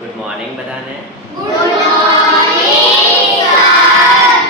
Good morning બધાને. Good morning sir.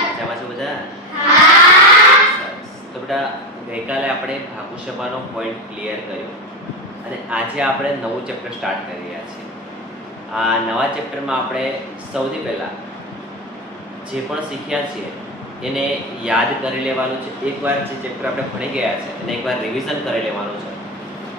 મજામાં છો બધા? હા. સરસ. તો બેટા ગઈકાલે આપણે ભાગુશપાનો પોઈન્ટ ક્લિયર કર્યો અને આજે આપણે નવું ચેપ્ટર સ્ટાર્ટ કરી રહ્યા છીએ. આ નવા ચેપ્ટરમાં આપણે સૌથી પહેલાં જે પણ શીખ્યા છીએ એને યાદ કરી લેવાનું છે. એકવાર જે ચેપ્ટર આપણે ભણી ગયા છે એને એકવાર રિવિઝન કરી લેવાનું છે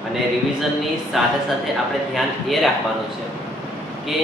અને રિવિઝનની સાથે સાથે આપણે ધ્યાન એ રાખવાનું છે કે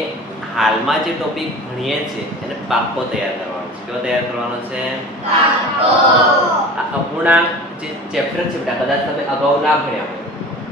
હાલમાં જે ટોપિક ભણીએ છીએ એને પાક્કો તૈયાર કરવાનો છે. કેવો તૈયાર કરવાનો છે? પાક્કો. આ અપૂર્ણાંક જે ચેપ્ટર છે બેટા કદાચ તમે અગાઉ ના ભણ્યા હોય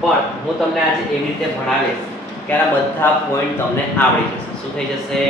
પણ હું તમને આજે એવી રીતે ભણાવીશ કે આ બધા પોઈન્ટ તમને આવડી જશે. શું થઈ જશે?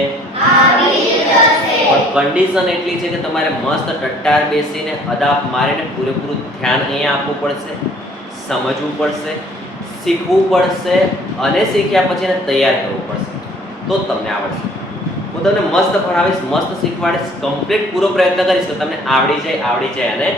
આવી જશે. પણ કન્ડિશન એટલી છે કે તમારે મસ્ત ટટ્ટાર બેસીને અદાપ મારીને પૂરેપૂરું ધ્યાન અહીંયા આપવું પડશે, સમજવું પડશે, શીખવું પડશે અને શીખ્યા પછી એને તૈયાર કરવું પડશે તો જ તમને આવડશે. હું તમને મસ્ત ભણાવીશ, મસ્ત શીખવાડીશ, કમ્પ્લીટ પૂરો પ્રયત્ન કરીશ કે તમને આવડી જાય અને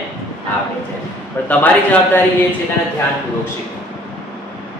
આવડી જાય. પણ તમારી જવાબદારી એ છે કે આને ધ્યાનપૂર્વક શીખો.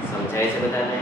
સમજાય છે બધાને?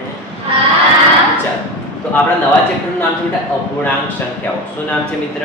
હા. ચાલો તો આપણા નવા ચેપ્ટરનું નામ છે બેટા અપૂર્ણાંક સંખ્યાઓ. શું નામ છે મિત્ર?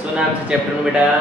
શું નામ છે ચેપ્ટરનું બેટા?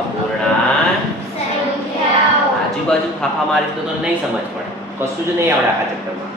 અપૂર્ણાંક સંખ્યાઓ. આજુબાજુ ફાફા મારીશ તો નહીં સમજ પડે, કશું જ નહીં આવડે આખા ચેપ્ટરમાં.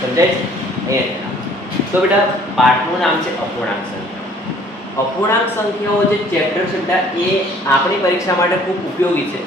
સમજાય છે? અહીંયા તો બેટા પાઠનું નામ છે અપૂર્ણાંક સંખ્યાઓ. અપૂર્ણાંક સંખ્યાઓ જે ચેપ્ટર છે બેટા એ આપણી પરીક્ષા માટે ખૂબ ઉપયોગી છે,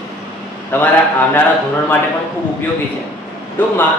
તમારા આવનારા ધોરણ માટે પણ ખૂબ ઉપયોગી છે. ટૂંકમાં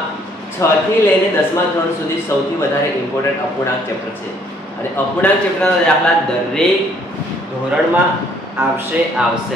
6 થી લઈને 10મા ધોરણ સુધી સૌથી વધારે ઇમ્પોર્ટન્ટ અપૂર્ણાંક ચેપ્ટર છે અને અપૂર્ણાંક ચેપ્ટરના દાખલા દરેક ધોરણમાં આવશે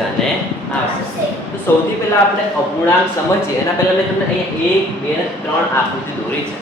અને આવશે. તો સૌથી પહેલા આપણે અપૂર્ણાંક સમજીએ એના પહેલા મેં તમને અહીંયા 1, 2 અને 3 આકૃતિ દોરી છે.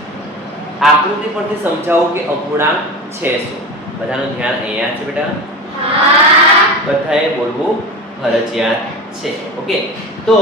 આકૃતિ પરથી સમજાવું કે અપૂર્ણાંક છે શું. બધાનું ધ્યાન અહીંયા છે બેટા? હા. બધાએ બોલવું ફરજિયાત છે. ઓકે, તો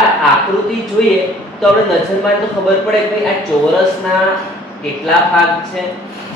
આ આકૃતિ જોઈએ તો આપણે નજરમાં તો ખબર પડે કે આ ચોરસના કેટલા ભાગ છે,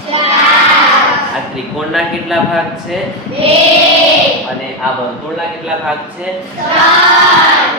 4 આ ત્રિકોણના કેટલા ભાગ છે 2 અને આ વર્તુળના કેટલા ભાગ છે 3.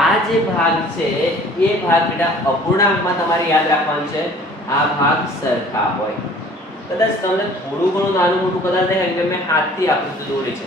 આ જે ભાગ છે એ ભાગ બેટા અપૂર્ણાંકમાં તમારે યાદ રાખવાનું છે. આ ભાગ સરખા હોય. કદાચ તમને થોડું ઘણું નાનું મોટું કદાચ દેખાય કે મેં હાથથી આકૃતિ દોરી છે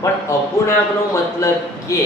પણ અપૂર્ણાંકનો મતલબ કે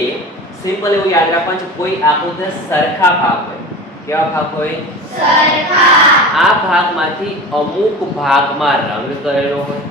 સિમ્પલ એવું યાદ રાખવાનું છે કોઈ આકૃતિના સરખા ભાગ હોય. કેવા ભાગ હોય? સરખા. આ ભાગમાંથી અમુક ભાગમાં રંગ કરેલો હોય,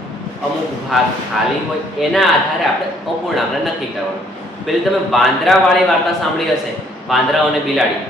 અમુક ભાગ ખાલી હોય, એના આધારે આપણે અપૂર્ણાંકને નક્કી કરવાનું. પેલી તમે વાંદરાવાળી વાર્તા સાંભળી હશે, વાંદરા અને બિલાડી,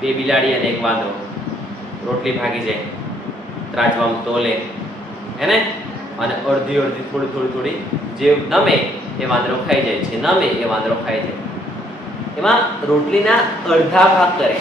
બે બિલાડી અને એક વાંદરો. રોટલી ભાગી જાય, ત્રાજવામાં તોલે હેને, અને અડધી અડધી થોડી જે નમે એ વાંદરો ખાઈ જાય છે, નમે એ વાંદરો ખાઈ જાય. એમાં રોટલીના અડધા ભાગ કરે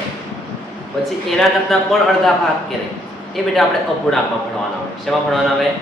પછી એના કરતાં પણ અડધા ભાગ કરે એ બેટા આપણે અપૂર્ણાંકમાં ભણવાના હોય. શેમાં ભણવાના હોય?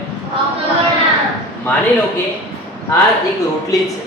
અપૂર્ણાંક. માની લો કે આ એક રોટલી છે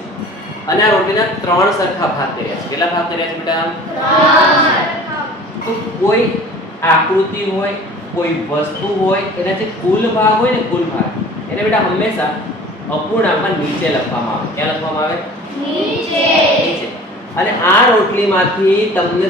અને આ રોટલીના 3 સરખા ભાગ કર્યા છે. કેટલા ભાગ કર્યા છે બેટા? 3. તો કોઈ આકૃતિ હોય, કોઈ વસ્તુ હોય, એના જે કુલ ભાગ હોય ને કુલ ભાગ એને બેટા હંમેશા અપૂર્ણાંકમાં નીચે લખવામાં આવે. ક્યાં લખવામાં આવે? નીચે. નીચે. અને આ રોટલીમાંથી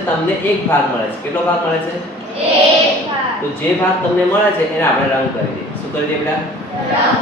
તમને એક ભાગ મળે છે. કેટલો ભાગ મળે છે? 1 ભાગ. તો જે ભાગ તમને મળે છે એને આપણે રંગ કરી દઈએ. શું કરી દઈએ બેટા? રંગ.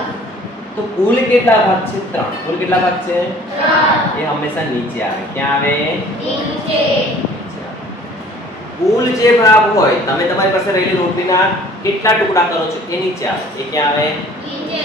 તો કુલ કેટલા ભાગ છે? 3. કુલ કેટલા ભાગ છે? 3. એ હંમેશા નીચે આવે. ક્યાં આવે? નીચે. નીચે આવે. કુલ જે ભાગ હોય તમે તમારી પાસે રહેલી રોટલીના કેટલા ટુકડા કરો છો એ નીચે આવે. એ ક્યાં આવે? નીચે.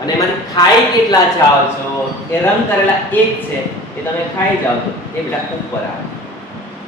અને એમાંથી ખાઈ કેટલા જાઓ છો એ રંગ કરેલા 1 છે એ તમે ખાઈ જાઓ છો એ બેટા ઉપર આવે.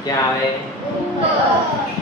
ક્યાં આવે? ઉપર.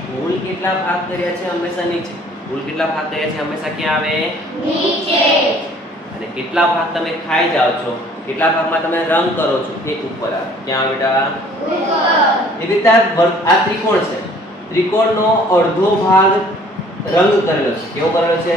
કુલ કેટલા ભાગ કર્યા છે હંમેશા નીચે. કુલ કેટલા ભાગ કર્યા છે હંમેશા ક્યાં આવે? નીચે. અને કેટલા ભાગ તમે ખાઈ જાઓ છો, કેટલા ભાગમાં તમે રંગ કરો છો એ ઉપર આવે. ક્યાં આવે બેટા? ઉપર. એ રીતે આ ત્રિકોણ છે, ત્રિકોણનો અડધો ભાગ રંગ કરેલો છે. કેવો કરેલો છે?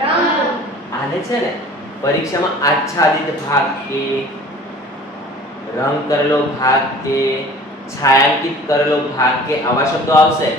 રંગ. આને છે ને પરીક્ષામાં આચ્છાદિત ભાગ કે, રંગ કરેલો ભાગ કે, છાયાંકિત કરેલો ભાગ કે આવા શબ્દો આવશે.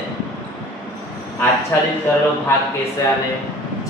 આચ્છાદિત કરેલો ભાગ કહેશે અને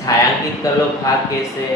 છાયાંકિત કરેલો ભાગ કહેશે,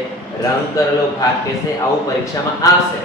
રંગ કરેલો ભાગ કહેશે. આવું પરીક્ષામાં આવશે.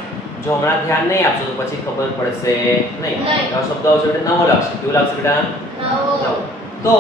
જો હમણાં ધ્યાન નહીં આપશો તો પછી ખબર પડશે નહીં. એવા શબ્દો આવશે એટલે નવો લાગશે. કેવું લાગશે બેટા? નવો. નવો. તો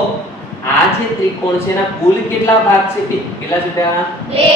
આ જે ત્રિકોણ છે એના કુલ કેટલા ભાગ છે? બે. કેટલા છે બેટા? બે.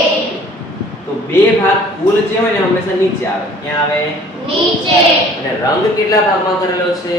તો બે ભાગ કુલ જે હોય ને હંમેશા નીચે આવે. ક્યાં આવે? નીચે. અને રંગ કેટલા ભાગમાં કરેલો છે?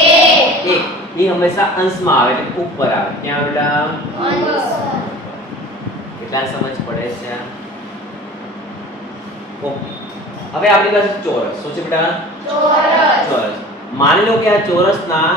એક. એક. એ હંમેશા અંશમાં આવે એટલે ઉપર આવે. ક્યાં બેટા? અંશ. કેટલા સમજ પડે છે? ઓકે. હવે આપણી પાસે ચોરસ. શું છે બેટા? ચોરસ. ચોરસ. માની લો કે આ ચોરસના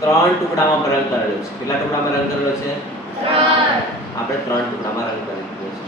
3 ટુકડામાં રંગ કરેલો છે. કેટલા ટુકડામાં રંગ કરેલો છે? 3. આપણે 3 ટુકડામાં રંગ કરી દીધો છે.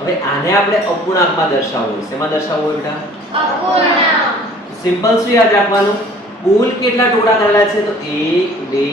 હવે આને આપણે અપૂર્ણાંકમાં દર્શાવવું છે. શેમાં દર્શાવવું હોય બેટા? અપૂર્ણાંક. સિમ્પલ શું યાદ રાખવાનું? કુલ કેટલા ટુકડા કરેલા છે? તો 1 2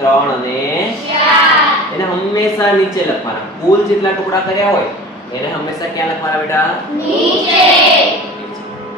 3 અને 4. એને હંમેશા નીચે લખવાના. કુલ જેટલા ટુકડા કર્યા હોય એને હંમેશા ક્યાં લખવાના બેટા? નીચે.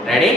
રેડી?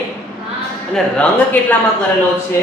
અને રંગ કેટલામાં કરેલો છે?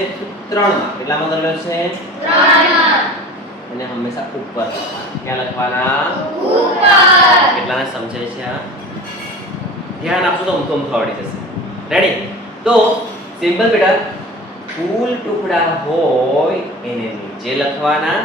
3 માં. કેટલામાં કરેલો છે? 3. અને હંમેશા ઉપર લખવાના. ક્યાં લખવાના? ઉપર. કેટલાને સમજાય છે આ? ધ્યાન આપશો તો અમથું આવડી જશે. રેડી? તો સિમ્પલ બેટા, કુલ ટુકડા હોય એને નીચે લખવાના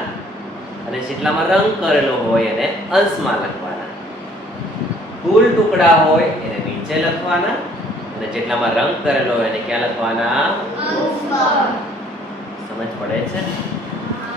અને જેટલામાં રંગ કરેલો હોય એને અંશમાં લખવાના. કુલ ટુકડા હોય એને નીચે લખવાના અને જેટલામાં રંગ કરેલો હોય એને ક્યાં લખવાના? અંશમાં. સમજ પડે છે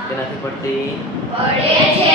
કે નથી પડતી? પડે છે.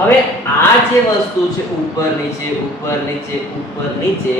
હવે આ જે વસ્તુ છે ઉપર નીચે ઉપર નીચે ઉપર નીચે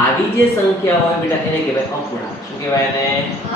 આવી જે સંખ્યા હોય બેટા એને કહેવાય અપૂર્ણાંક. શું કહેવાય એને?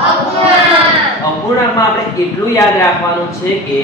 અપૂર્ણાંક. અપૂર્ણાંકમાં આપણે એટલું યાદ રાખવાનું છે કે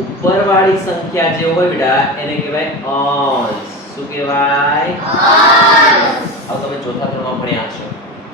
ઉપરવાળી સંખ્યા જે હોય બેટા એને કહેવાય અંશ. શું કહેવાય? અંશ. હવે તમે ચોથા ધોરણમાં ભણ્યા હશો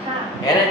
હા. હે ને?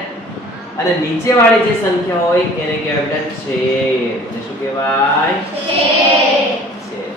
અને નીચેવાળી જે સંખ્યા હોય એને કહેવાય બેટા છેદ. એટલે શું કહેવાય? છેદ. છેદ.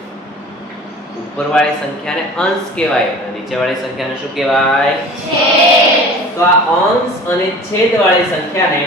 ઉપરવાળી સંખ્યાને અંશ કહેવાય અને નીચેવાળી સંખ્યાને શું કહેવાય? છેદ. તો આ અંશ અને છેદવાળી સંખ્યાને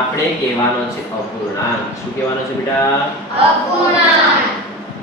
આપણે કહેવાનો છે અપૂર્ણાંક. શું કહેવાનો છે બેટા? અપૂર્ણાંક.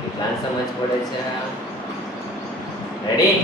કેટલાને સમજ પડે છે? રેડી?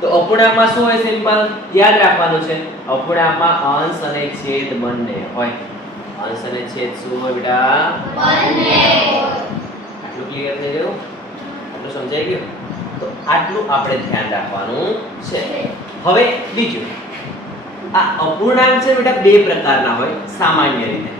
તો અપૂર્ણાંકમાં શું હોય? સિમ્પલ યાદ રાખવાનું છે. અપૂર્ણાંકમાં અંશ અને છેદ બંને હોય. અંશ અને છેદ શું હોય બેટા? બંને. આટલું ક્લિયર થઈ ગયું? આટલું સમજાઈ ગયું? તો આટલું આપણે ધ્યાન રાખવાનું છે. હવે બીજું, આ અપૂર્ણાંક છે બેટા બે પ્રકારના હોય સામાન્ય રીતે.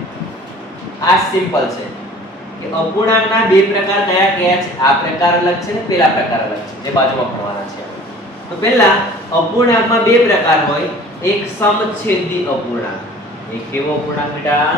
આ સિમ્પલ છે કે અપૂર્ણાંકના બે પ્રકાર કયા કયા છે? આ પ્રકાર અલગ છે ને પેલા પ્રકાર અલગ છે, જે બાજુમાં ભણવાના છે. તો પહેલા અપૂર્ણાંકમાં બે પ્રકાર હોય. એક સમછેદી અપૂર્ણાંક. એક કેવો અપૂર્ણાંક બેટા?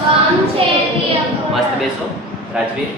સમછેદી મસ્ત અપૂર્ણાંક. બેસો રાજવીર.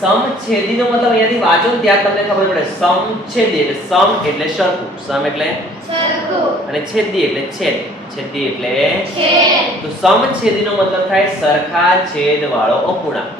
સમછેદીનો મતલબ અહીંયાથી વાંચો ને ત્યાં તમને ખબર પડે. સમછેદી એટલે સમ એટલે સરખું, સમ એટલે સરખું. અને છેદી એટલે છેદ. છેદી એટલે છેદ. તો સમછેદીનો મતલબ થાય સરખા છેદ વાળો અપૂર્ણાંક.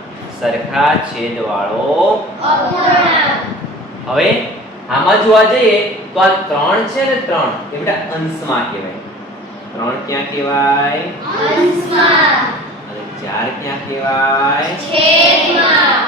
સરખા છેદ વાળો. અપૂર્ણાંક. હવે આમાં જોવા જઈએ તો આ 3 છે ને 3 એ બેટા અંશમાં કહેવાય. 3 ક્યાં કહેવાય? અંશમાં. અને 4 ક્યાં કહેવાય? છેદમાં.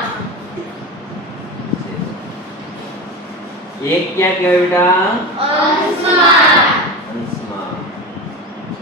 1 ક્યાં કહેવાય બેટા? અંશમાં. અંશમાં.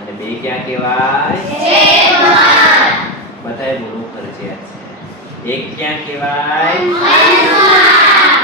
અને 2 ક્યાં કહેવાય? છેદમાં. બધાએ બોલવું ફરજિયાત છે. 1 ક્યાં કહેવાય? અંશમાં.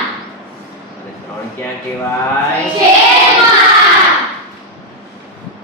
અને 3 ક્યાં કહેવાય? છેદમાં.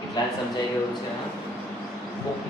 કેટલા સમજાઈ ગયું છે? ઓકે.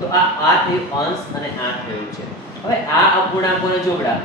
તો આ થયું અંશ અને આ થયું છે. હવે આ અપૂર્ણાંકોને જોડ્યા.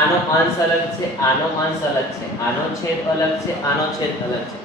આનો અંશ અલગ છે, આનો અંશ અલગ છે, આનો છેદ અલગ છે, આનો છેદ અલગ છે.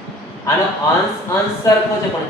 આનો અંશ સરખો છે પણ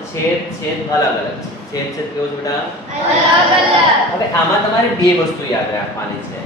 છેદ અલગ અલગ છે. છેદ કેવો છે બેટા? અલગ અલગ. હવે આમાં તમારે બે વસ્તુ યાદ રાખવાની છે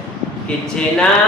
કે જેના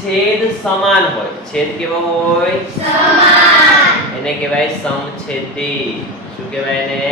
છેદ સમાન હોય. છેદ કેવો હોય? સમાન. એને કહેવાય સમછેદી. શું કહેવાય એને?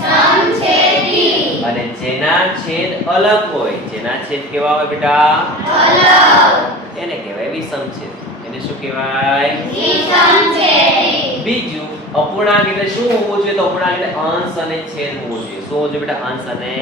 સમછેદી. અને જેના છેદ અલગ હોય, જેના છેદ કેવા હોય બેટા? અલગ. એને કહેવાય વિષમછેદ. એને શું કહેવાય? વિષમછેદી. બીજું અપૂર્ણાંક એટલે શું હોવું જોઈએ? તો અપૂર્ણાંક એટલે અંશ અને છેદ હોવું જોઈએ. શું હોવું જોઈએ બેટા? અંશ અને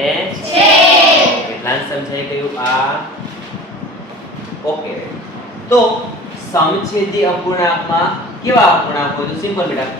છેદ. કેટલાને સમજાઈ ગયું આ? ઓકે. તો સમછેદી અપૂર્ણાંકમાં કેવા અપૂર્ણાંક હોય? તો સિમ્પલ બેટા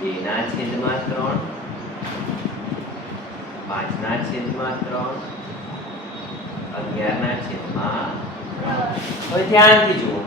2/3, 5/3, 11/3. હવે ધ્યાનથી જુઓ,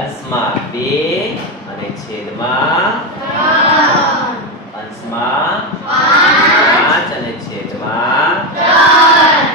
અંશમાં 2 અને છેદમાં 3 અંશમાં 5 અને છેદમાં 3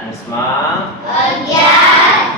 અંશમાં 11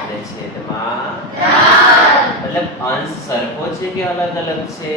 અને છેદમાં 3 મતલબ અંશ સરખો છે કે અલગ અલગ છે?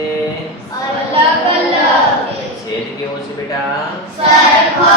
અલગ અલગ છેદ કેવો છે બેટા? સરખો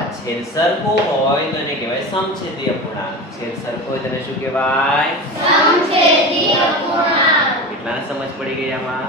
આ છેદ સરખો હોય તો એને કહેવાય સમછેદી અપૂર્ણાંક. છેદ સરખો હોય તો એને શું કહેવાય? સમછેદી અપૂર્ણાંક. કેટલાને સમજ પડી ગઈ આમાં?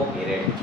Okay ready.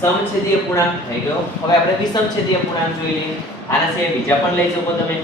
સમછેદી અપૂર્ણાંક થઈ ગયો. હવે આપણે વિષમછેદી અપૂર્ણાંક જોઈ લઈએ. આના સિવાય બીજા પણ લઈ શકો તમે.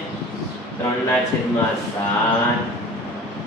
3/7,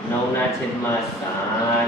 9/7,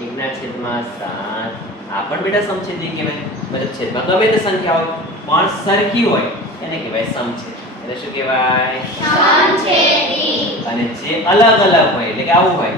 1/7. આ પણ બેટા સમછેદી કહેવાય. મતલબ છેદમાં ગમે તે સંખ્યા હોય પણ સરખી હોય એને કહેવાય સમછેદ. એને શું કહેવાય? સમછેદી. અને જે અલગ અલગ હોય એટલે કે આવું હોય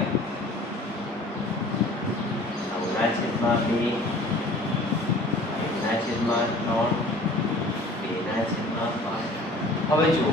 9/2, 1/3, 2/5. હવે જુઓ,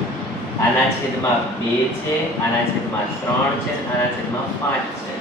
આના છેદમાં 2 છે, આના છેદમાં 3 છે, આના છેદમાં 5 છે.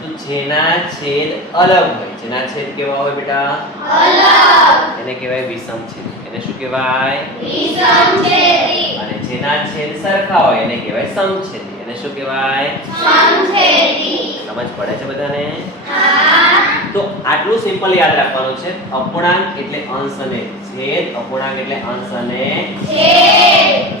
તો જેના છેદ અલગ હોય, જેના છેદ કેવા હોય બેટા? અલગ. એને કહેવાય વિષમછેદી. એને શું કહેવાય? વિષમછેદી. અને જેના છેદ સરખા હોય એને કહેવાય સમછેદી. એને શું કહેવાય? સમછેદી. સમજ પડે છે બધાને? હા. તો આટલું સિમ્પલ યાદ રાખવાનું છે. અપૂર્ણાંક એટલે અંશ અને છેદ. અપૂર્ણાંક એટલે અંશ અને છેદ.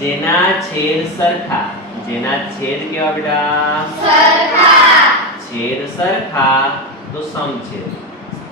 જેના છેદ સરખા. જેના છેદ કેવા બેટા? સરખા. છેદ સરખા તો સમછેદી.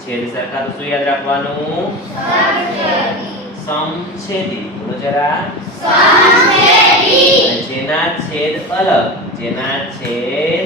છેદ સરખા તો શું યાદ રાખવાનું? સમછેદી. સમછેદી. બોલો જરા. સમછેદી. અને જેના છેદ અલગ. જેના છેદ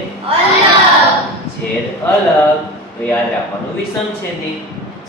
અલગ તો યાદ રાખવાનું વિષમછેદી.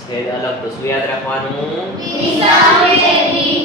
છેદ અલગ તો શું યાદ રાખવાનું? વિષમછેદી.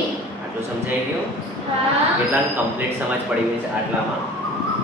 આટલું સમજાઈ ગયું? હા. કેટલાને કમ્પ્લીટ સમજ પડી ગઈ છે આટલામાં?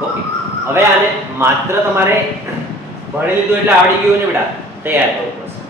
ઓકે. હવે આને માત્ર તમારે ભણી લીધું એટલે આવડી ગયું ને બેટા, તૈયાર કરવું પડશે.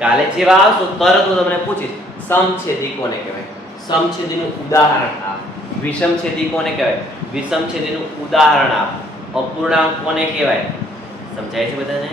કાલે જેવા આવશો તરત હું તમને પૂછીશ સમછેદી કોને કહેવાય? સમછેદીનું ઉદાહરણ આપ. વિષમછેદી કોને કહેવાય? વિષમછેદીનું ઉદાહરણ આપ. અપૂર્ણાંક કોને કહેવાય? સમજાય છે બધાને?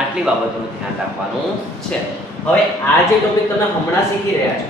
આટલી બાબતોનું ધ્યાન રાખવાનું છે. હવે આ જે ટોપિક તમે હમણાં શીખી રહ્યા છો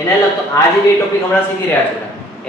એના લગતો આ જે બે ટોપિક હમણાં શીખી રહ્યા છો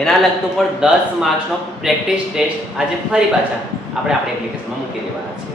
એના લગતો પણ 10 માર્ક્સનો પ્રેક્ટિસ ટેસ્ટ આજે ફરી પાછા આપણે આપણી એપ્લિકેશનમાં મૂકી દેવાના છે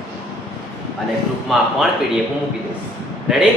અને ગ્રુપમાં પણ પીડીએફ હું મૂકી દઈશ. રેડી?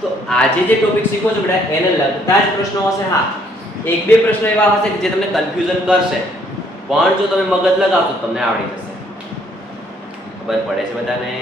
તો આજે જે ટોપિક શીખો છો બેટા એને લગતા જ પ્રશ્નો હશે. હા, એક બે પ્રશ્નો એવા હશે કે જે તમને કન્ફ્યુઝન કરશે, પણ જો તમે મગજ લગાવશો તો તમને આવડી જશે. ખબર પડે છે બધાને?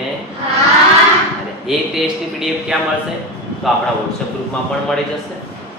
હા. અને એ ટેસ્ટની પીડીએફ ક્યાં મળશે? તો આપણા WhatsApp ગ્રુપમાં પણ મળી જશે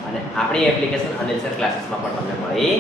અને આપણી એપ્લિકેશન અનિલ સર ક્લાસીસમાં પણ તમને મળી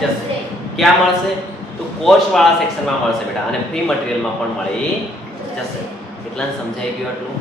જશે. ક્યાં મળશે? તો કોર્સ વાળા સેક્શનમાં મળશે બેટા અને ફ્રી મટીરીયલમાં પણ મળી જશે. કેટલાને સમજાઈ ગયું આટલું?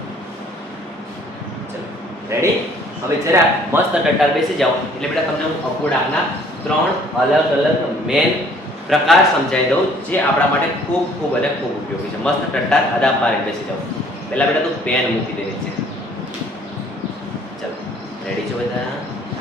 ચલો રેડી? હવે જરા મસ્ત ટટ્ટાર બેસી જાઓ એટલે બેટા તમને હું અપૂર્ણાંકના 3 અલગ અલગ મેન પ્રકાર સમજાવી દઉં જે આપણા માટે ખૂબ ખૂબ અને ખૂબ ઉપયોગી છે. મસ્ત ટટ્ટાર અદા પાડીને બેસી જાઓ. પહેલા બેટા તું પેન મૂકી દેવી છે. ચલો રેડી છો બધા?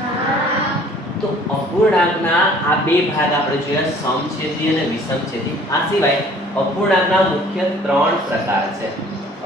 હા. તો અપૂર્ણાંકના આ બે ભાગ આપણે જોયા, સમછેદી અને વિષમછેદી. આ સિવાય અપૂર્ણાંકના મુખ્ય 3 પ્રકાર છે.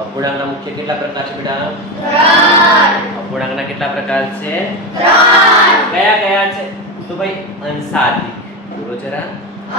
અપૂર્ણાંકના મુખ્ય કેટલા પ્રકાર છે બેટા? 3. અપૂર્ણાંકના કેટલા પ્રકાર છે? 3. કયા કયા છે? તો ભાઈ અંશાધિક. બોલો જરા.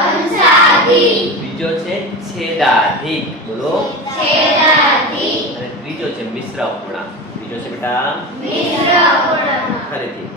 અંશાધિક. બીજો છે છેદાધિક. બોલો. છેદાધિક. અને ત્રીજો છે મિશ્ર અપૂર્ણાંક. ત્રીજો છે બેટા મિશ્ર અપૂર્ણાંક. ફરીથી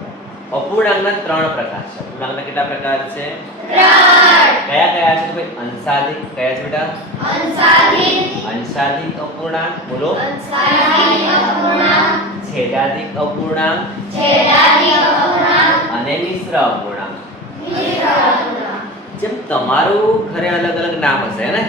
અપૂર્ણાંકના 3 પ્રકાર છે. અપૂર્ણાંકના કેટલા પ્રકાર છે? 3. કયા કયા છે? તો ભાઈ અંશાધિક. કયા છે બેટા? અંશાધિક. અંશાધિક અપૂર્ણાંક. બોલો. અંશાધિક અપૂર્ણાંક. છેદાધિક અપૂર્ણાંક છેદાધિક અપૂર્ણાંક. અને મિશ્ર અપૂર્ણાંક. મિશ્ર અપૂર્ણાંક. જેમ તમારું ઘરે અલગ અલગ નામ હશે ને,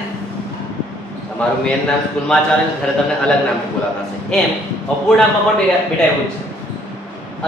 તમારું મેન નામ સ્કૂલમાં ચાલે ને ઘરે તમને અલગ નામથી બોલાવતા હશે, એમ અપૂર્ણાંકમાં પણ બેટા એવું જ છે.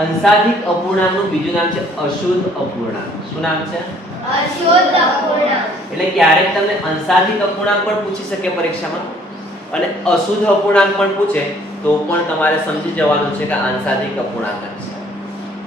અંશાધિક અપૂર્ણાંકનું બીજું નામ છે અશુદ્ધ અપૂર્ણાંક. શું નામ છે? અશુદ્ધ અપૂર્ણાંક. એટલે ક્યારેક તમને અંશાધિક અપૂર્ણાંક પણ પૂછી શકે પરીક્ષામાં અને અશુદ્ધ અપૂર્ણાંક પણ પૂછે તો પણ તમારે સમજી જવાનું છે કે અંશાધિક અપૂર્ણાંક છે.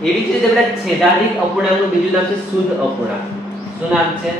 એવી જ રીતે બેટા છેદાધિક અપૂર્ણાંકનું બીજું નામ છે શુદ્ધ અપૂર્ણાંક. શું નામ છે?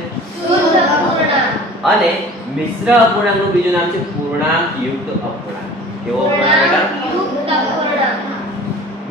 શુદ્ધ અપૂર્ણાંક. અને મિશ્ર અપૂર્ણાંકનું બીજું નામ છે પૂર્ણાંક યુક્ત અપૂર્ણાંક. કેવો અપૂર્ણાંક બેટા? યુક્ત અપૂર્ણાંક.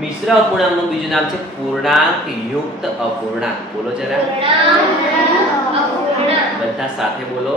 મિશ્ર અપૂર્ણાંકનું બીજું નામ છે પૂર્ણાંક યુક્ત અપૂર્ણાંક. બોલો જરા. પૂર્ણાંક અપૂર્ણાંક. બધા સાથે બોલો.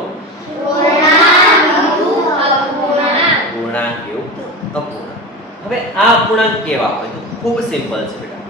પૂર્ણાંક યુક્ત અપૂર્ણાંક. પૂર્ણાંક યુક્ત અપૂર્ણાંક. હવે આ અપૂર્ણાંક કેવા હોય તો ખૂબ સિમ્પલ છે બેટા.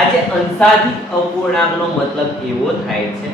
આજે અંશાધિક અપૂર્ણાંકનો મતલબ એવો થાય છે,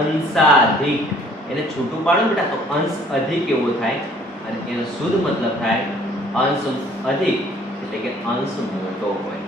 અંશાધિક એને છૂટું પાડો બેટા તો અંશ અધિક એવો થાય અને એનો શુદ્ધ મતલબ થાય અંશ અધિક એટલે કે અંશ મોટો હોય.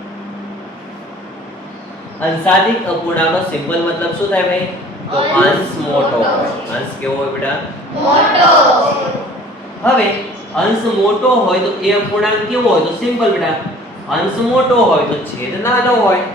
અંશાધિક અપૂર્ણાંકનો સિમ્પલ મતલબ શું થાય ભાઈ? તો અંશ મોટો હોય. અંશ કેવો હોય બેટા? મોટો. હવે અંશ મોટો હોય તો એ અપૂર્ણાંક કેવો હોય? તો સિમ્પલ બેટા અંશ મોટો હોય તો છેદ નાનો હોય.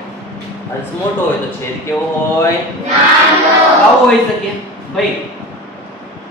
અંશ મોટો હોય તો છેદ કેવો હોય? નાનો. આવો હોઈ શકે ભાઈ.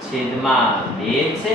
છેદમાં 2 છે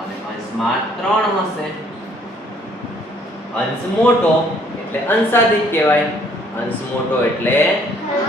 અને અંશમાં 3 હશે. અંશ મોટો એટલે અંશાધિક કહેવાય. અંશ મોટો એટલે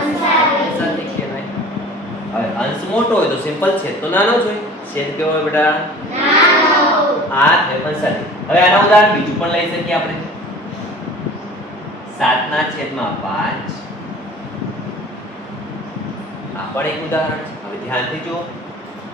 અંશાધિક કહેવાય. હવે અંશ મોટો હોય તો સિમ્પલ છેદ તો નાનો જ હોય. છેદ કેવો હોય બેટા? નાનો. આ છે અંશાધિક. હવે આના ઉદાહરણ બીજું પણ લઈ શકીએ આપણે. 7/5 આ પણ એક ઉદાહરણ છે. હવે ધ્યાનથી જો.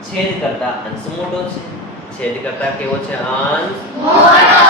છેદ કરતા અંશ મોટો છે. છેદ કરતા કેવો છે? અંશ મોટો.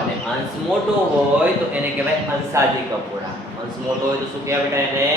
અને અંશ મોટો હોય તો એને કહેવાય અંશાધિક અપૂર્ણાંક. અંશ મોટો હોય તો શું કહેવાય બેટા એને?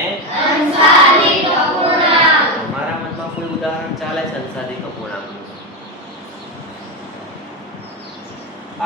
અંશાધિક અપૂર્ણાંક. તમારા મનમાં કોઈ ઉદાહરણ ચાલે છે અંશાધિક અપૂર્ણાંકનું?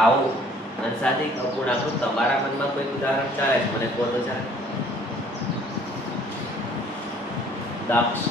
આવો અંશાધિક અપૂર્ણાંકનું તમારા મનમાં કોઈ ઉદાહરણ ચાલે છે? મને કહો તો ચાલે. દક્ષ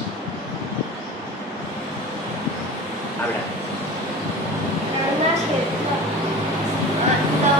આવડા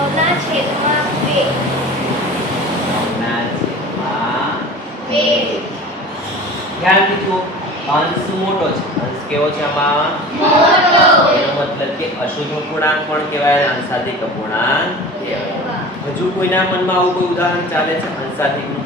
9/2. 9/2. ધ્યાનથી જુઓ. અંશ મોટો છે. અંશ કેવો છે આમાં? મોટો. એનો મતલબ કે અશુદ્ધ અપૂર્ણાંક પણ કહેવાય અને અંશાધિક અપૂર્ણાંક કહેવાય. હજુ કોઈના મનમાં આવું કોઈ ઉદાહરણ ચાલે છે અંશાધિકનું?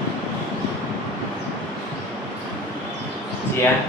જ્યાં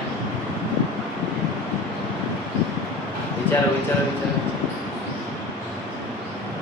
વિચારો વિચારો વિચારો.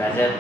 રાજા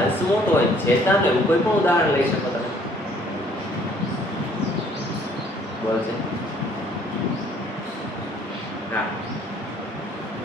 અંશ મોટો હોય છેદના તો એવું કોઈ પણ ઉદાહરણ લઈ શકો તમે. બોલ છે. હા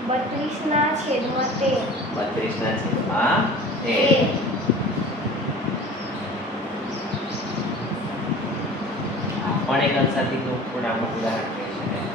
32/13. 32/13. આ પણ એક અંશાધિકનું પૂર્ણાંકનું ઉદાહરણ કહી શકાય.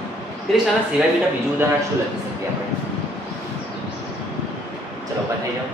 ત્રીસ આના સિવાય બેટા બીજું ઉદાહરણ શું લખી શકીએ આપણે? ચલો ઉભા થઈ જાઓ.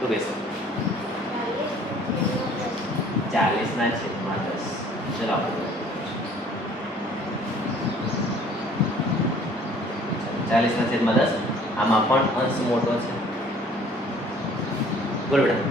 તો બેસો. 40/10. ચલો આપણે 40/10. આમાં પણ અંશ મોટો છે. બોલો બેટા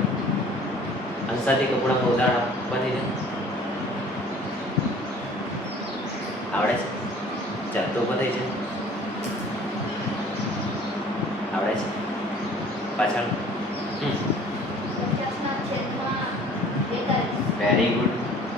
અંશાધિક અપૂર્ણાંકનું ઉદાહરણ બની જાય. આવડે છે? ચાલ તો બધાય છે. આવડે છે? પાછળ 50/42. Very good.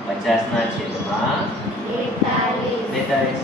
50/42.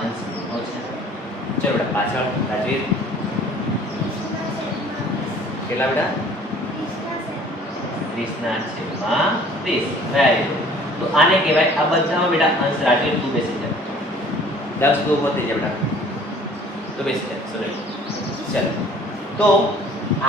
અંશ મોટો છે. ચલો બેટા પાછળ રાજવીર કેટલા બેટા? 30/30. Very good. તો આને કહેવાય આ બધામાં બેટા અંશ રાજવીર તું બેસી જા. દક્ષ તું ઉભો થઈ જા બેટા. તો બેસી જા. સોરી. ચલ તો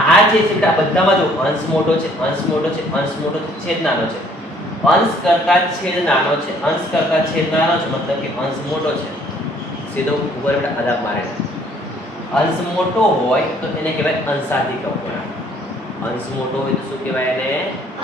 આ જે છે બેટા બધામાં જો અંશ મોટો છે, અંશ મોટો છે, અંશ મોટો છે, છેદ નાનો છે. અંશ કરતા છેદ નાનો છે. અંશ કરતા છેદ નાનો છે મતલબ કે અંશ મોટો છે. સીધો ઉપર બેટા અદાબ મારે. અંશ મોટો હોય તો એને કહેવાય અંશાધિક અપૂર્ણાંક. અંશ મોટો હોય તો શું કહેવાય એને?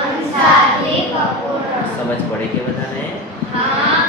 અંશાધિક અપૂર્ણાંક. સમજ પડી કે બધાને? હા.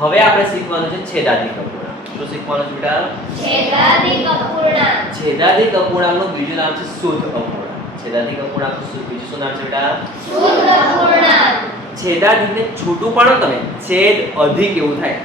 હવે આપણે શીખવાનું છે છેદાધિક અપૂર્ણાંક. શું શીખવાનું છે બેટા? છેદાધિક અપૂર્ણાંક. છેદાધિક અપૂર્ણાંકનું બીજું નામ છે શુદ્ધ અપૂર્ણાંક. છેદાધિક અપૂર્ણાંકનું બીજું શું નામ છે બેટા? શુદ્ધ અપૂર્ણાંક. છેદાધિકને છૂટું પાડો તમે છેદ અધિક એવું થાય.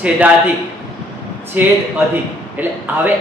છેદાધિક છેદ અધિક એટલે હવે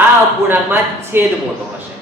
આ અપૂર્ણાંકમાં છેદ મોટો હશે.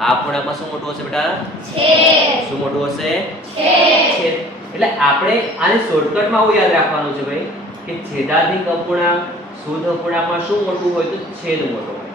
આ અપૂર્ણાંકમાં શું મોટું હશે બેટા? છેદ. શું મોટું હશે? છેદ. છેદ. એટલે આપણે આને શોર્ટકટમાં આવું યાદ રાખવાનું છે ભાઈ કે છેદાધિક અપૂર્ણાંક શુદ્ધ અપૂર્ણાંકમાં શું મોટું હોય તો છેદ મોટો હોય.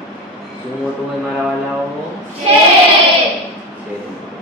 શું મોટું હોય મારા વાલાઓ? છેદ. છેદ મોટો.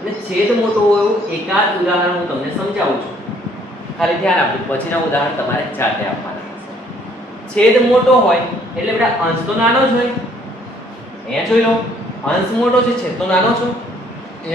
અને છેદ મોટો હોય એવું એકાદ ઉદાહરણ હું તમને સમજાવું છું. ખાલી ધ્યાન આપજો, પછીના ઉદાહરણ તમારે જાતે આપવાના હશે. છેદ મોટો હોય એટલે બેટા અંશ તો નાનો જ હોય. અહીંયા જોઈ લો, અંશ મોટો છે, છેદ તો નાનો છે.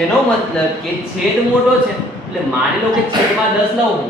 એનો મતલબ કે છેદ મોટો છે એટલે માની લો કે છેદમાં 10 લઉં હું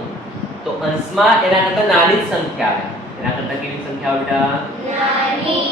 તો અંશમાં એના કરતા નાની જ સંખ્યા આવે. એના કરતા કેવી સંખ્યા આવે બેટા? નાની.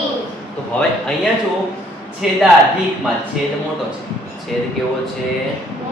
તો હવે અહીંયા જુઓ, છેદાધિકમાં છેદ મોટો છે. છેદ કેવો છે?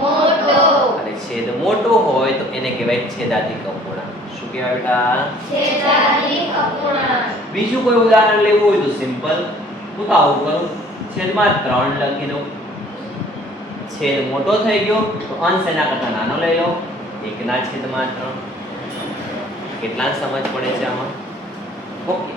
મોટો. અને છેદ મોટો હોય તો એને કહેવાય છેદાધિક અપૂર્ણાંક. શું કહેવાય બેટા? છેદાધિક અપૂર્ણાંક. બીજું કોઈ ઉદાહરણ લેવું હોય તો સિમ્પલ હું તો આવું કરું, છેદમાં 3 લખી દઉં. છેદ મોટો થઈ ગયો તો અંશ એના કરતા નાનો લઈ લો, 1/3. કેટલા સમજ પડે છે આમાં? ઓકે,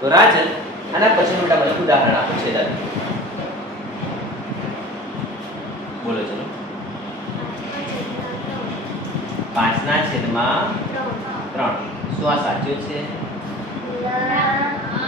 તો રાજન આના પછી બેટા મને ઉદાહરણ આપો છેદાધિક. બોલો ચલો. 5/3. શું આ સાચું છે?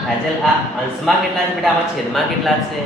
કાજલ, આ અંશમાં કેટલા છે બેટા? આમાં છેદમાં કેટલા છે?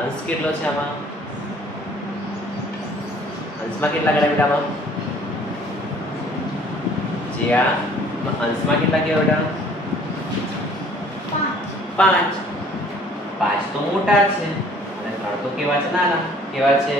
અંશ કેટલો છે આમાં? અંશમાં કેટલા કર્યા બેટા આમાં? જ્યાં અંશમાં કેટલા કહેવાય બેટા? 5. 5 તો મોટા છે અને 3 તો કેવા છે? નાના. કેવા છે?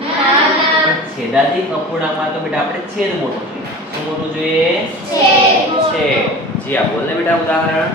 નાના. પણ છેદાધિક અપૂર્ણાંકમાં તો બેટા આપણે છેદ મોટો જોઈએ. શું મોટું જોઈએ? છેદ મોટો. છેદ. જી આ બોલ ને બેટા ઉદાહરણ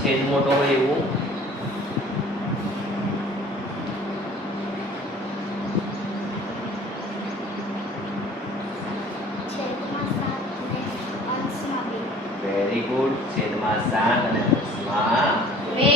છેદ મોટો હોય એવું. Very good. છેદમાં 7 અને અંશમાં 2.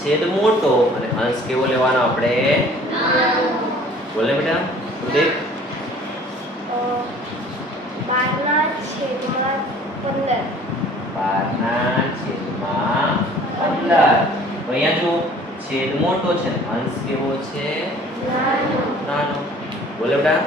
છેદ મોટો અને અંશ કેવો લેવાનો આપણે? નાનો. બોલ ને બેટા ઉદય. 12/15. 12/15. તો અહીંયા જો છેદ મોટો છે ને અંશ કેવો છે? નાનો. નાનો. બોલ બેટા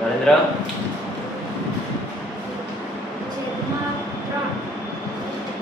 નરેન્દ્ર.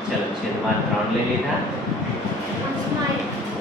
ચલો છેદમાં 3 લઈ લીધા,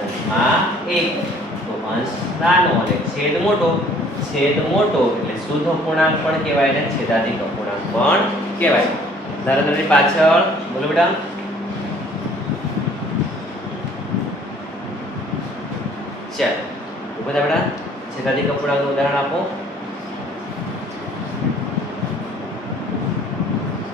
અંશમાં 1. તો અંશ નાનો અને છેદ મોટો. છેદ મોટો એટલે શુદ્ધ અપૂર્ણાંક પણ કહેવાય ને છેદાધિક અપૂર્ણાંક પણ કહેવાય. નરેન્દ્રની પાછળ બોલો બેટા. ચાલો ઉભા થા બેટા. છેદાધિક અપૂર્ણાંકનું ઉદાહરણ આપો.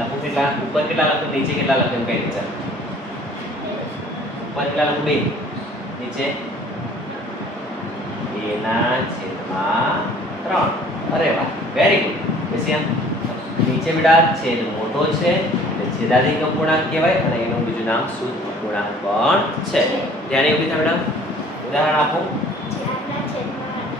લખો કેટલા? ઉપર કેટલા લખો, નીચે કેટલા લખો એમ કઈ રીતે? ઉપર કેટલા લખો? 2. નીચે 2/3. અરે વાહ, વેરી ગુડ. બેસી આમ. નીચે બેટા છેદ મોટો છે એટલે છેદાધિક અપૂર્ણાંક કહેવાય અને એનું બીજું નામ શુદ્ધ અપૂર્ણાંક પણ છે. ધ્યાને ઊભી થા બેટા. ઉદાહરણ આપો.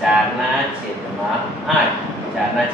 4/8. 4/8.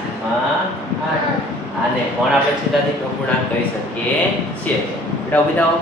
આને પણ આપણે છેદાધિક અપૂર્ણાંક કહી શકીએ છીએ. બેટા ઊભી થાઓ.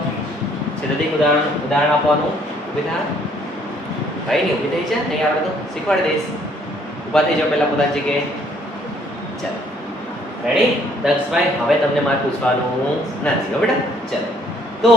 છેદાધિક ઉદાહરણ આપવાનું. ઊભી થા. કઈ નહીં, ઊભી થઈ છે નહીં આવડે તો શીખવાડી દઈશ. ઊભા થઈ જાઓ પહેલા પોતાની જગ્યાએ. ચાલો રેડી દક્ષભાઈ? હવે તમને મારે પૂછવાનું નથી હો બેટા. ચાલો તો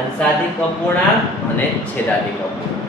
અંશાધિક અપૂર્ણાંક અને છેદાધિક અપૂર્ણાંક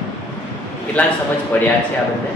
કેટલા સમજ પડ્યા છે આ બંને?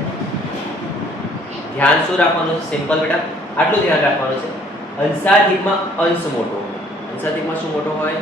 ધ્યાન શું રાખવાનું છે? સિમ્પલ બેટા આટલું ધ્યાન રાખવાનું છે. અંશાધિકમાં અંશ મોટો હોય. અંશાધિકમાં શું મોટો હોય?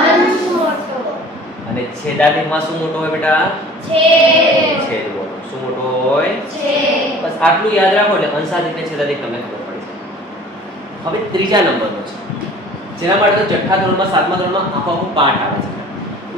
અંશ મોટો. અને છેદાધિકમાં શું મોટો હોય બેટા? છેદ. છેદ મોટો. શું મોટો હોય? છેદ. બસ આટલું યાદ રાખો એટલે અંશાધિક ને છેદાધિક તમને ખબર પડી જાય. હવે ત્રીજા નંબરનો છે જેના માટે તો છઠ્ઠા ધોરણમાં 7મા ધોરણમાં આખો પાઠ આવે છે,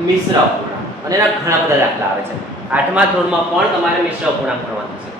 મિશ્ર અપૂર્ણાંક, અને એના ઘણા બધા દાખલા આવે છે. 8મા ધોરણમાં પણ તમારે મિશ્ર અપૂર્ણાંક ભણવાનું છે.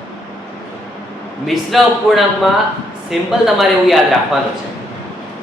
મિશ્ર અપૂર્ણાંકમાં સિમ્પલ તમારે એવું યાદ રાખવાનું છે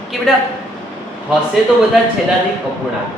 કે બેટા હશે તો બધા છેદાધિક અપૂર્ણાંક.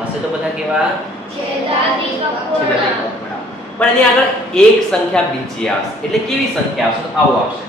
હશે તો બધા કેવા? છેદાધિક છેદાધિક અપૂર્ણાંક. અપૂર્ણાંક. પણ એની આગળ એક સંખ્યા બીજી આવશે. એટલે કેવી સંખ્યા આવશે? તો આવું આવશે.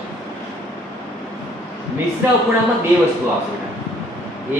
મિશ્ર અપૂર્ણાંકમાં બે વસ્તુ આવશે બેટા.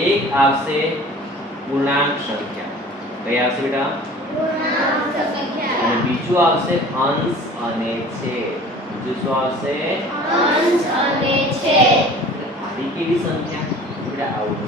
એક આવશે પૂર્ણાંક સંખ્યા. કઈ આવશે બેટા? પૂર્ણાંક સંખ્યા. અને બીજું આવશે અંશ અને છેદ. બીજું શું આવશે? અંશ અને છેદ. આવી કેવી સંખ્યા? બેટા આવું છે.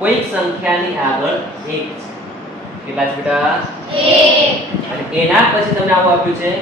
કોઈક સંખ્યાની આગળ એક છે. કેટલા છે બેટા? એક. અને એના પછી તમને આવું આપ્યું છે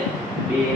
2/3.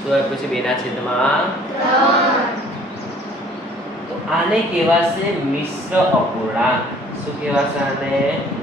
શું આપ્યું છે 2/3? તો આને કહેવાશે મિશ્ર અપૂર્ણાંક. શું કહેવાશે આને?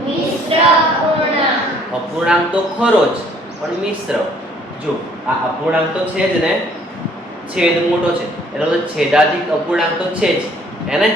મિશ્ર અપૂર્ણાંક. અપૂર્ણાંક તો ખરો જ પણ મિશ્ર. જો આ અપૂર્ણાંક તો છે જ ને, છેદ મોટો છે એટલે તો છેદાધિક અપૂર્ણાંક તો છે જ હે ને,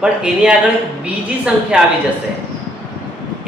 પણ એની આગળ એક બીજી સંખ્યા આવી જશે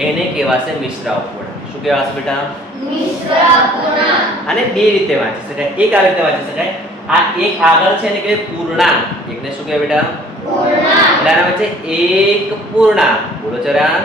એને કહેવાશે મિશ્ર અપૂર્ણાંક. શું કહેવાશે બેટા? મિશ્ર અપૂર્ણાંક. આને બે રીતે વાંચી શકાય. એક આ રીતે વાંચી શકાય. આ એક આગળ છે ને કે પૂર્ણાંક, એકને શું કહેવાય બેટા? પૂર્ણાંક. એટલે આના વચ્ચે એક પૂર્ણાંક. બોલો જરા.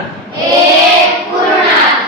એક પૂર્ણાંક.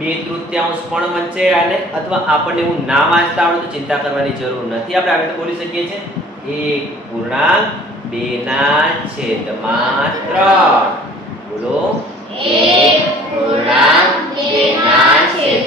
2/3 પણ વચ્ચે આને, અથવા આપણને એવું ના વાંચતા આવડે તો ચિંતા કરવાની જરૂર નથી. આપણે આવી રીતે બોલી શકીએ છીએ એક પૂર્ણાંક 2/3. બોલો. એક પૂર્ણાંક 2/3.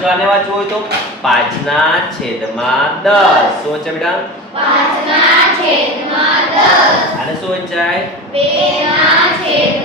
જો આને વાંચવું હોય તો 5/10. શું વંચાય બેટા? 5/10. આને શું વંચાય? 2/7.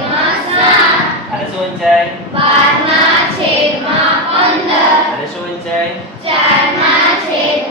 આને શું વંચાય? 12/15. આને શું વંચાય? 4/8.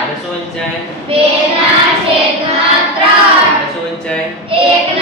આને શું વંચાય? 2/3. આને શું વંચાય? 1/3.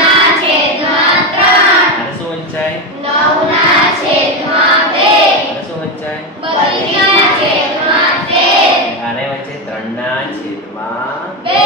આને શું વંચાય? 9/2. આને શું વંચાય? 32/13. આને વંચાય 3/2. બે.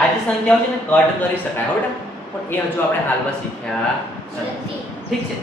આ જે સંખ્યાઓ છે ને કટ કરી શકાય હો બેટા, પણ એ હજુ આપણે હાલમાં શીખ્યા નથી. નથી. ઠીક છે.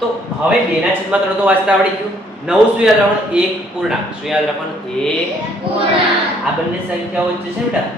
તો હવે 2/3 તો વાંચતા આવડી ગયું. નવું શું યાદ રાખવાનું? એક પૂર્ણાંક. શું યાદ રાખવાનું? એક. પૂર્ણાંક. આ બંને સંખ્યાઓ વચ્ચે છે બેટા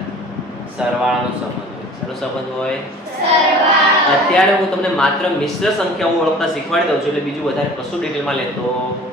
સરવાળાનો સંબંધ હોય. શાનો સંબંધ હોય? સરવાળો. અત્યારે હું તમને માત્ર મિશ્ર સંખ્યાઓ ઓળખતા શીખવાડી દઉં છું, એટલે બીજું વધારે કશું ડિટેલમાં લેતો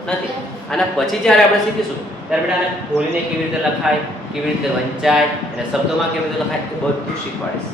નથી. આના પછી જ્યારે આપણે શીખીશું ત્યારે બેટા આને ખોલીને કેવી રીતે લખાય, કેવી રીતે વંચાય અને શબ્દોમાં કેવી રીતે લખાય એ બધું શીખવાડીશ.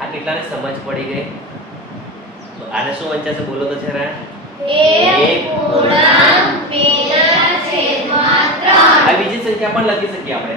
આ કેટલાને સમજ પડી ગઈ? તો આને શું વંચાશે બોલો તો જરા. એક પૂર્ણાંક 2/3. આ બીજી સંખ્યા પણ લખી શકીએ આપણે.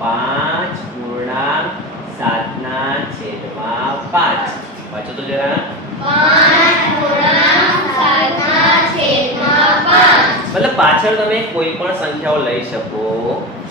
5/7/5. વાંચો તો જરા. 5/7/5. મતલબ પાછળ તમે કોઈ પણ સંખ્યાઓ લઈ શકો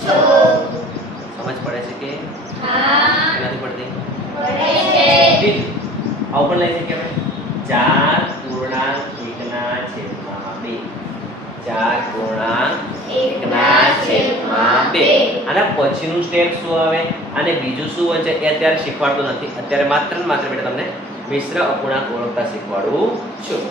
છો. સમજ પડે છે કે હા. નથી પડતી? પડે છે. બીજું આવું પણ લઈ શકીએ આપણે. 4/1/2. 4/1/2. આના પછીનું સ્ટેપ શું આવે, અને બીજું શું હોય છે એ અત્યારે શીખવાડતો નથી. અત્યારે માત્ર ને માત્ર બેટા તમને મિશ્ર અપૂર્ણાંક ઓળખતા શીખવાડું છું.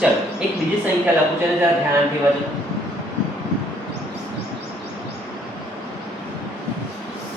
ચલો એક બીજી સંખ્યા લખું છું, એને જરા ધ્યાનથી વાંચો.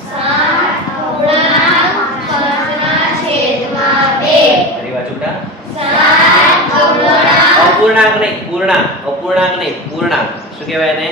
7/5/2. ફરી વાંચો બેટા. 7/5. અપૂર્ણાંક નહીં, પૂર્ણાંક. અપૂર્ણાંક નહીં, પૂર્ણાંક. શું કહેવાય એને?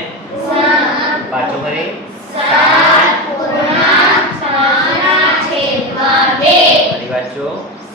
વાંચો ફરી. 7/5/2. ફરી વાંચો.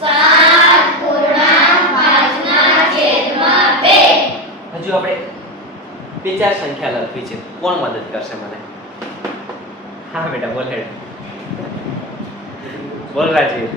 7/5/2. હજુ આપણે બે ચાર સંખ્યા લખવી છે. કોણ મદદ કરશે મને? હા બેટા બોલ હેડ. બોલ રાજીવ,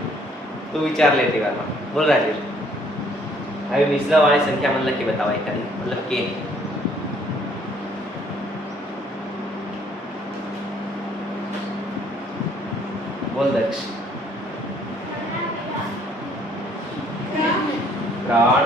તું વિચાર લેતી વારમાં. બોલ રાજીવ. હવે મિશ્ર વાળી સંખ્યા મને લખી બતાવાય ખાલી, મતલબ કે બોલ દક્ષ. 3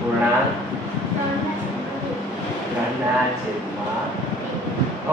પૂર્ણાંક 3/2.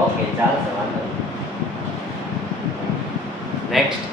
ઓકે ચાલશે, વાંધો નહીં. નેક્સ્ટ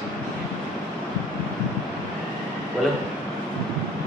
બોલો.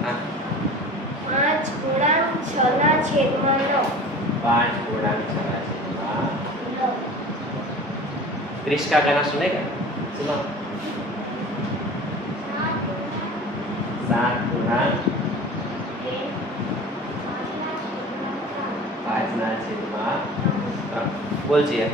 હા 5/6/9. 5/6/9. क्रिश का गाना सुनेगा? सुनो. 7/5/9. બોલ છીએ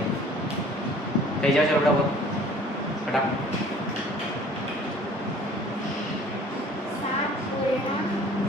થઈ જાવ ચલો ફટાફટ.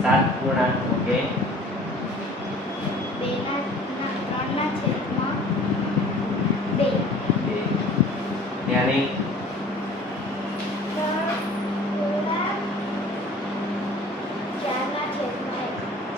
સાત પૂર્ણાંક ઓકે બે ત્યાંની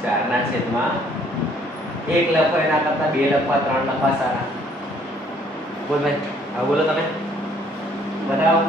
ચારના છેદમાં એક લખો એના કરતા બે લખવા ત્રણ લખવા સારા. બોલ ભાઈ હા બોલો તમે બતાવો.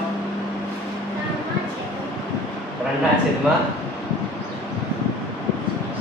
ત્રણના છેદમાં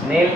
સ્નેલ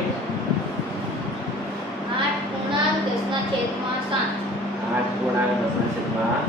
8.10/7.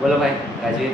બોલો ભાઈ કાજી.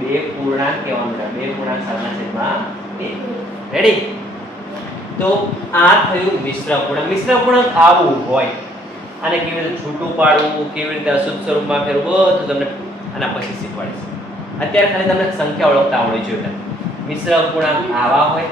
2.7/2. રેડી. તો આ થયું મિશ્ર અપૂર્ણાંક. મિશ્ર અપૂર્ણાંક આવું હોય આને કેવી રીતે છૂટું પાડવું, કેવી રીતે અશુદ્ધ સ્વરૂપમાં ફેરવવું બધું તમને આના પછી શીખવાડીશ. અત્યારે ખાલી તમને સંખ્યા ઓળખતા આવડવી જોઈએ. મિશ્ર અપૂર્ણાંક આવા હોય,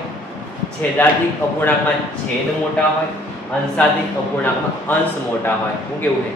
છેદાધિક અપૂર્ણાંકમાં છેદ મોટા હોય, અંશાધિક અપૂર્ણાંકમાં અંશ મોટા હોય. હું કેવું છે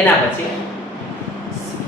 એના પછી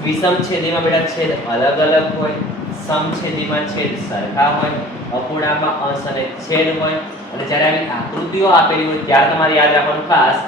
વિષમ છેદીમાં બેટા છેદ અલગ અલગ હોય, સમછેદીમાં છેદ સરખા હોય, અપૂર્ણાંકમાં અંશ અને છેદ હોય. અને જ્યારે આવી આકૃતિઓ આપેલી હોય ત્યારે તમારે યાદ રાખવાનું ખાસ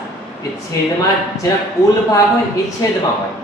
કે છેદમાં જેના કુલ ભાગ હોય એ છેદમાં હોય.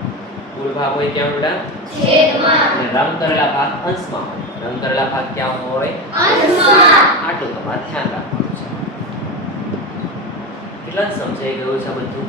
કુલ ભાગ હોય ક્યાં બેટા? છેદમાં. અને રંગ કરેલા ભાગ અંશમાં હોય. રંગ કરેલા ભાગ ક્યાં હોય? અંશમાં. આટલું તમારે ધ્યાન રાખવાનું છે. કેટલા સમજાઈ ગયું છે આ બધું?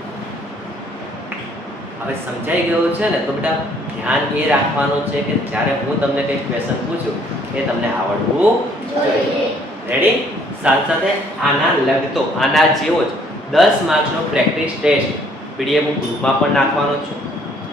હવે સમજાઈ ગયું છે ને તો બેટા ધ્યાન એ રાખવાનું છે કે જ્યારે હું તમને કંઈક ક્વેશ્ચન પૂછું એ તમને આવડવું જોઈએ. રેડી? સાથે સાથે આના લગતો આના જેવો જ 10 માર્ક્સનો પ્રેક્ટિસ ટેસ્ટ પીડીએફ ગ્રુપમાં પણ નાખવાનો છું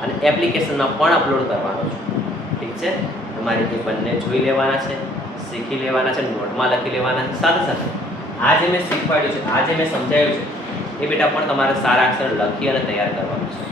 અને એપ્લિકેશનમાં પણ અપલોડ કરવાનો છું. ઠીક છે? તમારે તે બંને જોઈ લેવાના છે, શીખી લેવાના છે, નોટમાં લખી લેવાના છે. સાથે સાથે આ જે મેં શીખવાડ્યું છે, આ જે મેં સમજાવ્યું છે એ બેટા પણ તમારે સારા અક્ષર લખી અને તૈયાર કરવાનું છે.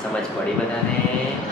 સમજ પડી બધાને?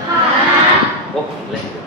હા. ઓકે લખી દો.